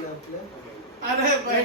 अरे भाई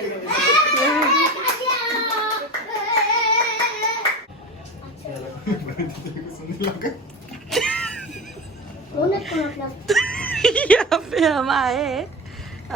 यहाँ पे हम आए हैं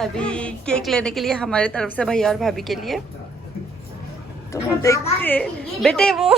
अभी केक लेने के लिए हमारे तरफ से भैया और भाभी के लिए। तो हम देखते हैं बेटे वो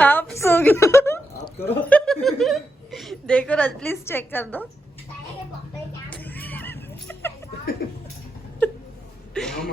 आप सुन देखो राज प्लीज चेक कर दो।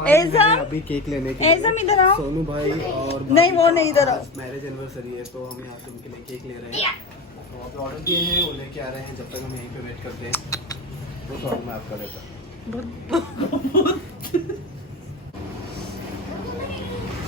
ऐसा अभी केक लेने के ऐसा इधर आओ। सोनू भाई और नहीं वो नहीं इधर आओ। मैरिज एनिवर्सरी है तो हम यहाँ से उनके लिए केक ले रहे हैं। तो आप ऑर्डर दिए हैं वो लेके आ रहे हैं। जब तक हम यहीं पे वेट करते हैं वो तो मैं आपका देता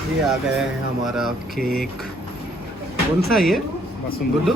ये आ गया है हमारा केक। कौन सा ये गुड्डू?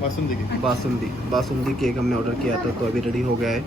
बासुंदी केक हमने ऑर्डर किया था तो अभी रेडी हो गया है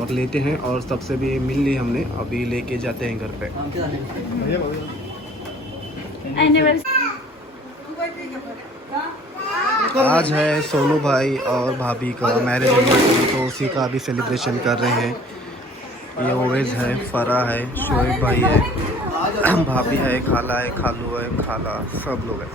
और लेते हैं। और सबसे भी मिल ली हमने, अभी लेके जाते हैं घर पे। आज है सोनू भाई और भाभी का मैरिज एनिवर्सरी तो उसी का अभी सेलिब्रेशन कर रहे हैं। ये ओवेज है, फरा है, शोएब भाई है, भाभी है, खाला है, खालू है, खाला सब लोग हैं।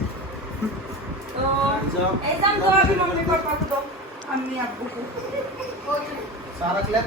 सारा क्लैप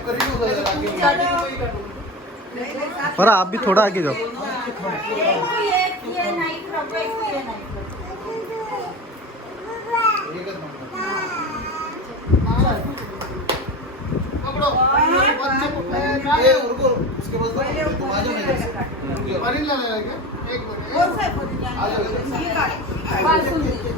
पर आप भी थोड़ा आगे जाओ।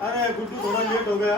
अरे गुड्डू थोड़ा लेट हो गया।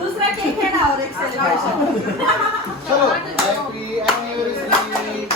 दूसरा केक है ना और एक सेलिब्रेशन। चलो हैप्पी एनिवर्सरी।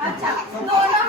अच्छा दोनों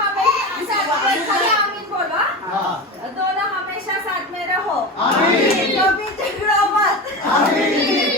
हमेशा साथ में रहो। कभी झगड़ो मत।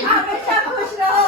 हमेशा खुश रहो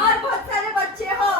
और बहुत सारे बच्चे हो।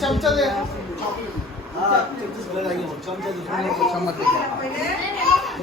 चमचा दे।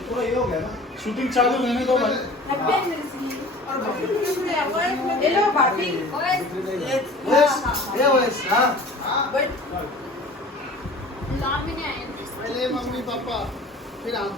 पूरा ये हो गया ना, शूटिंग चालू रहने दो भाई। हेलो भाभी। पहले मम्मी पापा फिर हम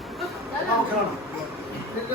फिर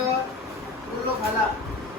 लोग खाना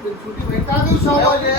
फिर छुट्टी बैठा दूँ सो हो गया।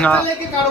अरे लेके काढ़ो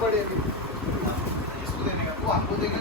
बढ़िया इसको देने का वो आपको देंगे।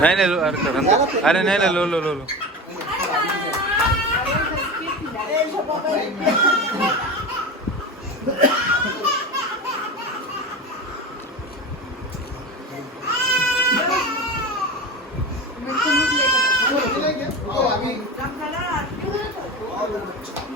नहीं नहीं लो अरे नहीं नहीं लो लो लो लो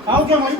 आओ क्या भाई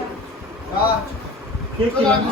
केक खिलाने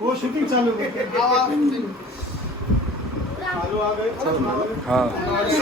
वो शूटिंग चालू है आलू आ गए हाँ और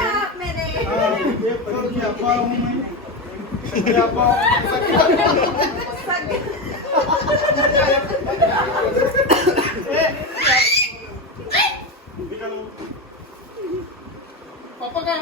आप मेरे ये परी की अप्पा हूँ मैं मेरे अप्पा पापा का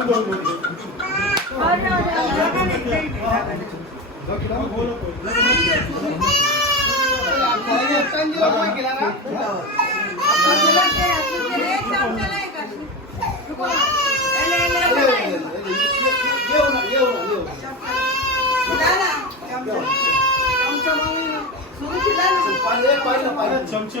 चमचे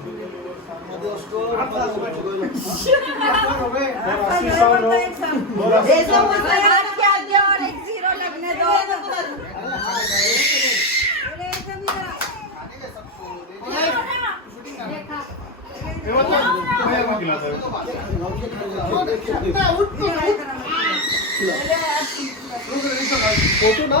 फोटो ना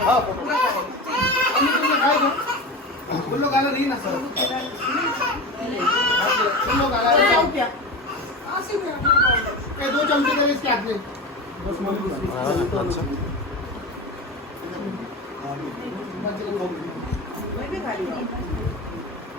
हाँ फोटो उन लोग आला नहीं ना सर उन लोग आला क्या ये 2 चमचे दे इसके हाथ में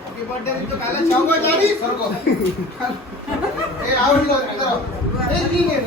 हैप्पी बर्थडे तो काला चावगा जानी सर को ए आओ इधर इधर आओ ए नहीं है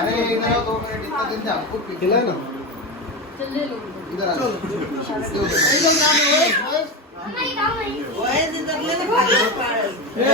अरे इधर आओ 2 मिनट इतना दिन जा आपको खिलाए ना चल ले लो इधर आ चलो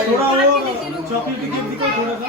थोड़ा वो चॉकलेट केक दिखाओ थोड़ा सा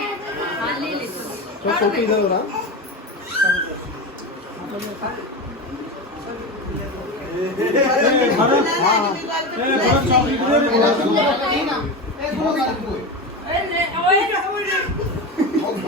हां ले ले तो फोटो इधर हो रहा भरत हां भरत चॉकलेट दे ना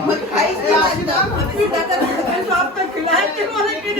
मत खाई से आज ना अभी दादा शॉप पे खिलाए के बोले कि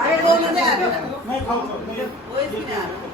अरे वो नहीं आ रहा मैं खाऊं वो इसमें आ रहा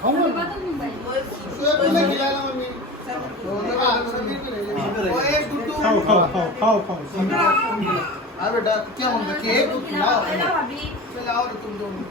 खाऊं मैं खिलाना मम्मी खाओ हाँ बेटा क्या होगा केक खिलाओ चलाओ तुम दोनों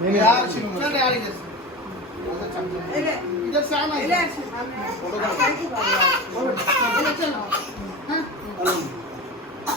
नहीं इधर से आना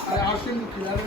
अरे आशीन खिला रहे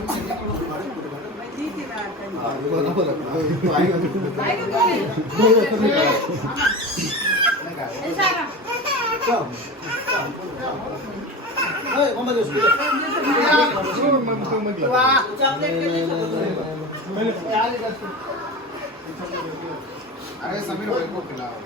अरे समीर भाई को खिलाओ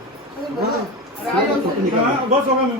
बस होगा मैं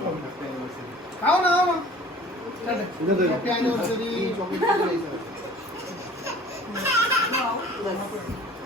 खाओ ना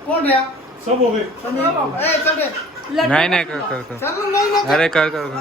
कौन है सब हो गए नहीं नहीं कर कर कर अरे कर कर कर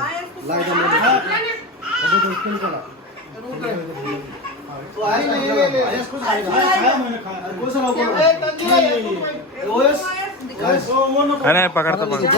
अरे पकड़ता पकड़ता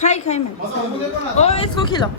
खाई खाई मैं ओ इसको खिलाओ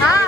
हाँ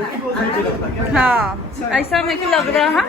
हाँ ऐसा मेरे को लग रहा है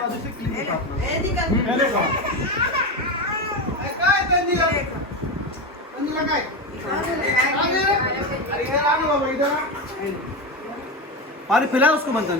पानी पिला उसको बनता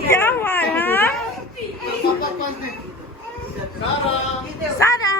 क्या हुआ है सारा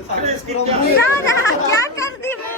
सारा क्या कर दी वो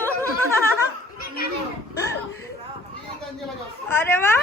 अरे वाह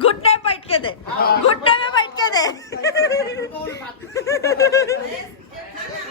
घुटने बैठ के दे घुटने में बैठ के दे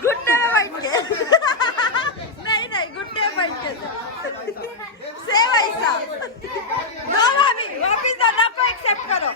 घुटने में बैठ के नहीं नहीं घुटने में बैठ के दे सेव ऐसा दो भाभी वापिस दो ना को एक्सेप्ट करो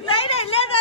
नहीं नहीं ले दो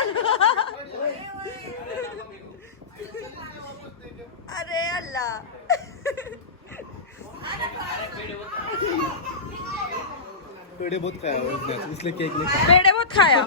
अरे अल्लाह पेड़े बहुत खाया उसने इसलिए केक नहीं खाया पेड़े बहुत खाया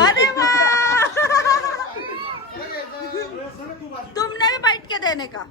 अरे वाह तुमने भी बैठ के देने का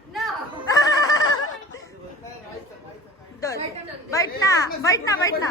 बैठना बैठना बैठना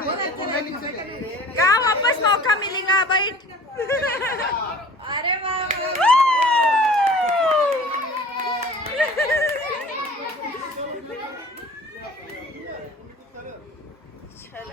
कहाँ वापस मौका मिलेगा बैठ अरे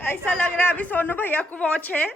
ऐसा लग रहा है अभी सोनू भैया को वॉच है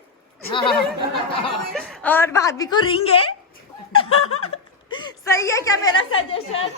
और भाभी को रिंग है सही है क्या मेरा सजेशन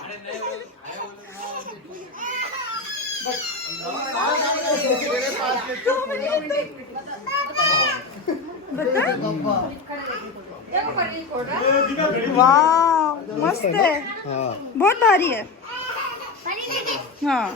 वाह मस्त है बहुत भारी है हाँ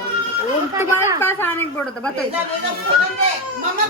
तुम्हारे पास आने को बोला था बताइए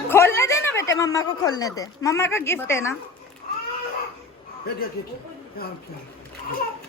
खोलने दे ना बेटे मम्मा को खोलने दे मम्मा का गिफ्ट है ना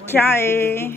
क्या है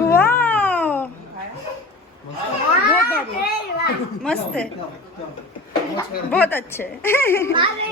वाह बहुत बढ़िया मस्त है बहुत अच्छे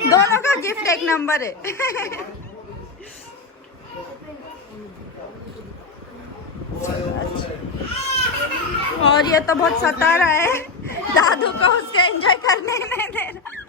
दोनों का गिफ्ट एक नंबर है और ये तो बहुत सता रहा है दादू को उसके एंजॉय करने नहीं दे रहा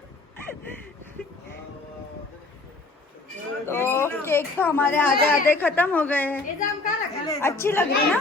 तो केक तो हमारे आधे आधे खत्म हो गए हैं अच्छी लग रही ना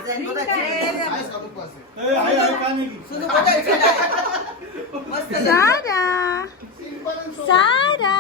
सारा सारा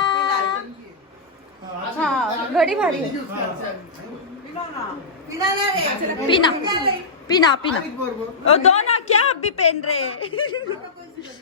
हाँ घड़ी भारी है पीना पीना पीना और दोनों क्या अभी पहन रहे हैं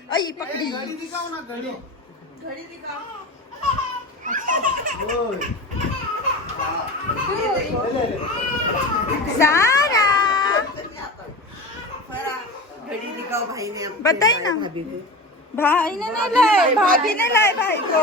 अई पकड़ी सारा घड़ी दिखाओ भाई ने बताइए ना भाई ने नहीं लाए भाभी ने लाए भाई को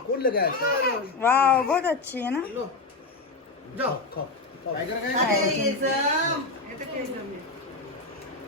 कौन लगाया वाह बहुत अच्छी है ना जाओ खाओ अरे ये सब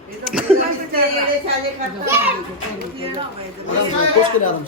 ये तो ये चाले करता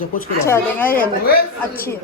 कुछ के चलेगा ये लो अच्छी है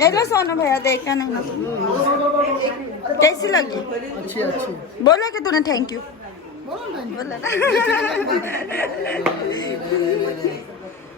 ये लो सोनू भैया देखा नहीं ना कैसी लगी अच्छी अच्छी बोला कि तूने थैंक यू बोला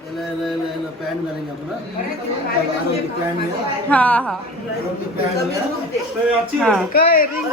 ना पैन डालेंगे अपना पैन में हाँ हाँ अच्छी काय रिंग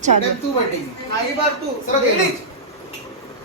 चलो तू बैठेगी आई बार तू सर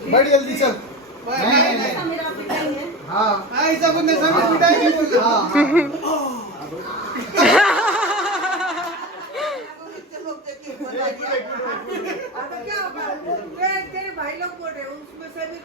बैठ जल्दी चल हाँ ऐसा कुछ नहीं सब पिटाई तेरे भाई लोग बोल रहे उसमें से भी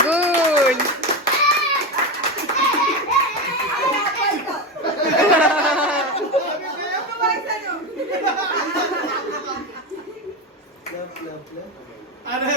गुड अरे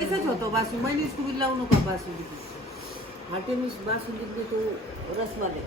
तसंच होतो बासू महिने स्कूल लावू नका बासू खाटे में बासुंदी में तो रस वाले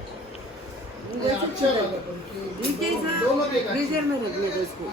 फ्रीजर में रखने दो इसको,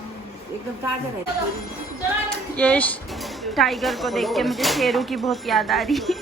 एकदम ताजा रहता है। ये टाइगर को देख के मुझे शेरू की बहुत याद आ रही है।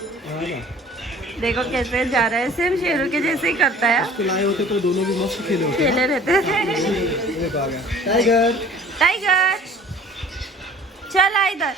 देखो कैसे जा रहा है, सेम शेरू के जैसे ही करता है। लाए होते तो दोनों भी मस्त खेले रहते थे। टाइगर टाइगर चल आ इधर।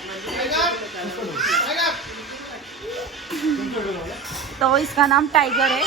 तो इसका नाम टाइगर है।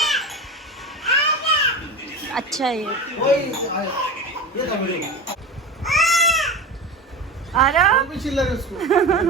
अच्छा है ये। अरे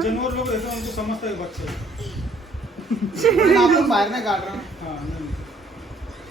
जानवर लोग ऐसा उनको समझता है बच्चे। आपको बाहर में काट रहा हूँ। हाँ नहीं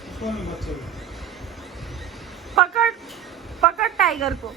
उसको नहीं बच्चे। पकड़ पकड़ टाइगर को।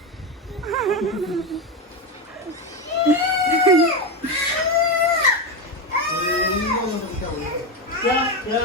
क्या क्या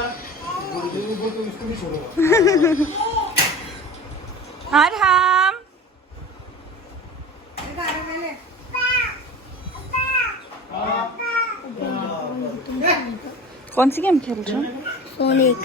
बोल तो इसको भी छोड़ो। और हम कौन सी गेम खेल रहे हो? सोनिक।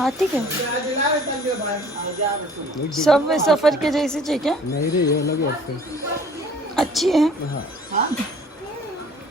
आती क्या सब वे सफर के जैसे चाहिए क्या? नहीं रे ये अलग है आपका। अच्छी है।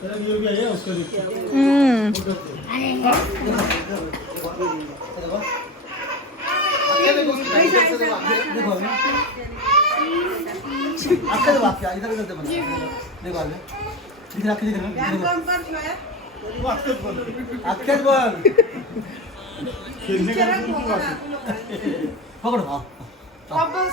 तेरा ये भी है उसका भी।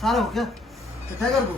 सारा हो क्या टाइगर को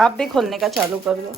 आप भी खोलने का चालू कर दो।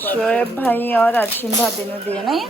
शोएब भाई और अर्शिन भाभी ने दिए ना ये।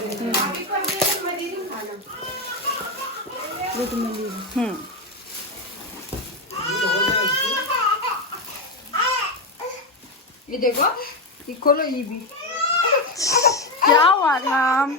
ये देखो ये खोलो ये भी क्या हुआ राम?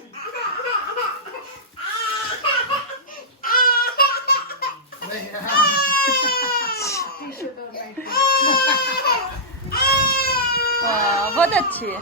बहुत अच्छी है।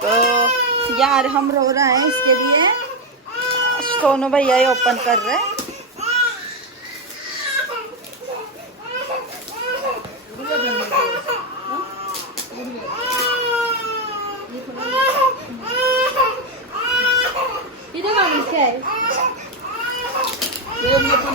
तो यार हम रो रहे हैं इसके लिए। सोनू भैया ही ओपन कर रहे हैं।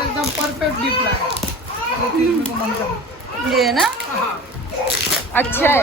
एकदम परफेक्ट गिफ्ट है ये ना अच्छा है।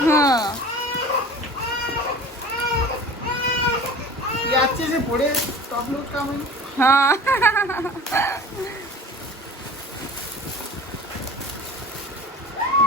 हाँ ये अच्छे से फोड़े टॉप लोड का मैं हाँ।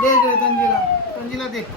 देख रहे तंजीला तंजीला देख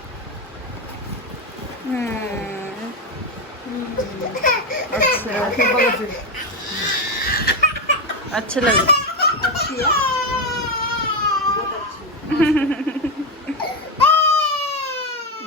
अच्छे लग रहे।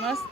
मस्त।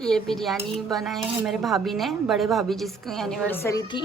ये बिरयानी बनाए हैं मेरे भाभी ने, बड़े भाभी जिसकी एनिवर्सरी थी,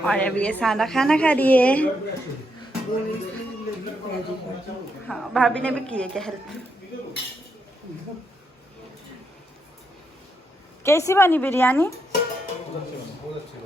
और अभी ये सादा खाना खा रही है। हाँ भाभी ने भी की है क्या हेल्प? कैसी बनी बिरयानी?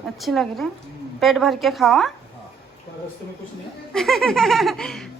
अच्छी लग रही है। पेट भर के खाओ।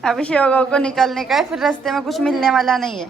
अभी शिवगांव को निकलने का है, फिर रास्ते में कुछ मिलने वाला नहीं है।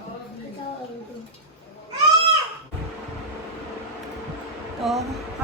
तो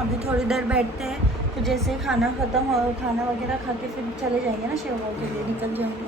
अभी थोड़ी देर बैठते हैं, फिर जैसे ही खाना ख़त्म हो, खाना वगैरह खा के फिर चले जाएंगे ना शिवगांव के लिए, निकल जाएंगे।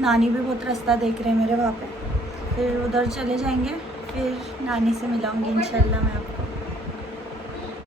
नानी भी बहुत रास्ता देख रहे हैं मेरे वहाँ पे, फिर उधर चले जाएंगे, फिर नानी से मिलाऊंगी इंशाल्लाह मैं आपको।